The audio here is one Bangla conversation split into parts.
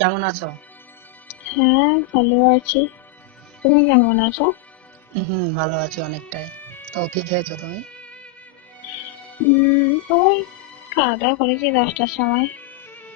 কেমন আছো? হ্যাঁ, ভালো আছি। তুমি কেমন আছো? ভালো আছি অনেকটাই। তো কি খেয়েছো তুমি? ওই খাওয়া দাওয়া করেছি 10টার সময়।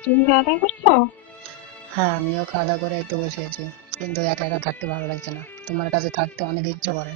তুমি খাওয়া দাওয়া করছো? হ্যাঁ, আমিও খাওয়া দাওয়া করে একটু বসেছি, কিন্তু একা একা থাকতে ভালো লাগছে না, তোমার কাছে থাকতে অনেক ইচ্ছে করে।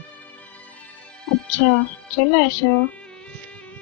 আচ্ছা, চলে এসো।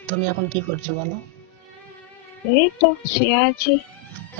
তুমি এখন কি করছো বলো? এই তো শুয়ে আছি।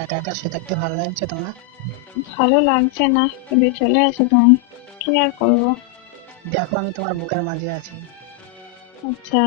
একা একা শুয়ে থাকতে ভালো লাগছে তোমার? ভালো লাগছে না, কিন্তু চলে এসো তুমি। কি আর করবো? দেখো, আমি তোমার বুকের মাঝে আছি। আচ্ছা,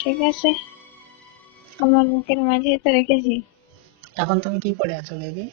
ঠিক আছে। আমার বুকের মাঝে তো রেখেছি। এখন তুমি কি পরে আছো বেবি?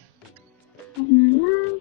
উম,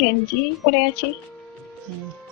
গেঞ্জি পরে আছি।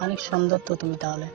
অনেক সুন্দর তো তুমি তাহলে।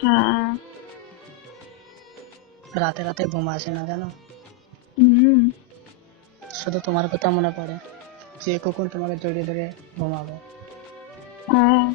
হ্যাঁ। রাতে রাতে ঘুম আসে না জানো? হুম। শুধু তোমার কথা মনে পড়ে, যে কখন তোমাকে জড়িয়ে ধরে ঘুমাবো। হ্যাঁ।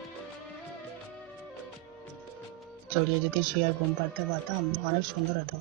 জড়িয়ে যদি শুয়ে ঘুম পাড়তে পারতাম অনেক সুন্দর হতো।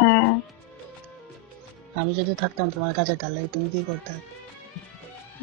হ্যাঁ। আমি যদি থাকতাম তোমার কাছে, তাহলে তুমি কি করতে?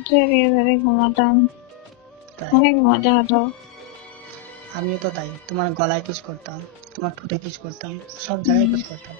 জড়িয়ে ধরে ঘুমাতাম। তাই? অনেক মজা হতো। আমিও তো তাই, তোমার গলায় কিস করতাম, তোমার ঠোঁটে কিস করতাম, সব জায়গায় হুম। কিস করতাম।